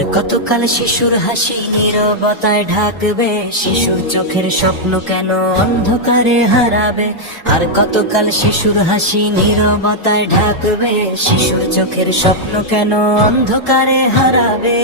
আর কতকাল শিশুর হাসি নীরবতায় ঢাকবে, শিশুর চোখের স্বপ্ন কেন অন্ধকারে হারাবে। আর কতকাল শিশুর হাসি নীরবতায় ঢাকবে, শিশুর চোখের স্বপ্ন কেন অন্ধকারে হারাবে।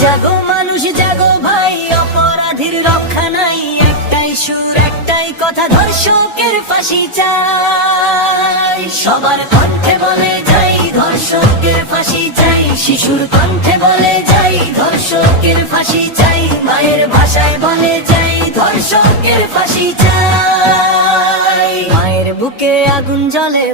জাগো মানুষ জাগো ভাই, অপরাধীর রক্ষা নাই, একটাই সুর একটাই কথা, ধর্ষকের ফাঁসি চাই। সবার কণ্ঠে বলে যাই ধর্ষকের ফাঁসি চাই, শিশুর কণ্ঠে বলে যাই ধর্ষকের ফাঁসি চাই, মায়ের ভাষায় বলে যাই ধর্ষকের ফাঁসি চাই। মায়ের বুকে আগুন জ্বলে,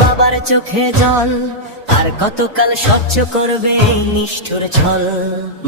বাবার চোখে জল, আর কতকাল সহ্য করবে এই নিষ্ঠুর ছল।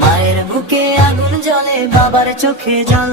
মায়ের বুকে আগুন জ্বলে, বাবার চোখে জল,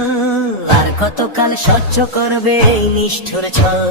আর কতকাল সহ্য করবে এই নিষ্ঠুর ছল।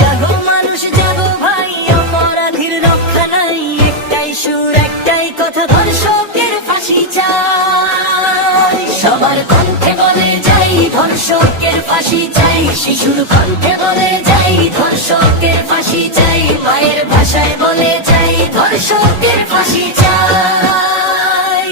জাগো মানুষ জাগো ভাই, অপরাধীর রক্ষা নাই, একটাই সুর একটাই কথা, ধর্ষকের ফাঁসি চাই। সবার কণ্ঠে বলে যাই ধর্ষকের ফাঁসি চাই, শিশুর কণ্ঠে বলে যাই ধর্ষকের ফাঁসি চাই, মায়ের ভাষায় বলে যাই ধর্ষকের ফাঁসি চাই।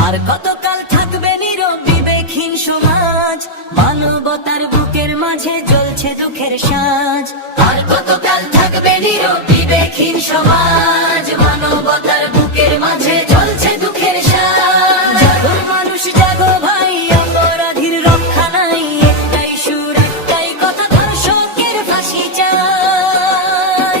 আর কতকাল থাকবে নীরব বিবেকহীন সমাজ, মানবতার বুকের মাঝে জ্বলছে দুঃখের সাজ। আর কতকাল থাকবে নীরব বিবেকহীন সমাজ, মানবতার বুকের মাঝে জ্বলছে দুঃখের সাজ। জাগো মানুষ জাগো ভাই, অপরাধীর রক্ষা নাই, একটাই সুর একটাই কথা, ধর্ষকের ফাঁসি চাই।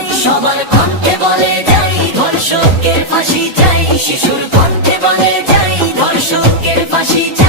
সবার কণ্ঠে বলে যাই ধর্ষকের ফাঁসি চাই, শিশুর কণ্ঠে বলে যাই ধর্ষকের ফাঁসি চাই।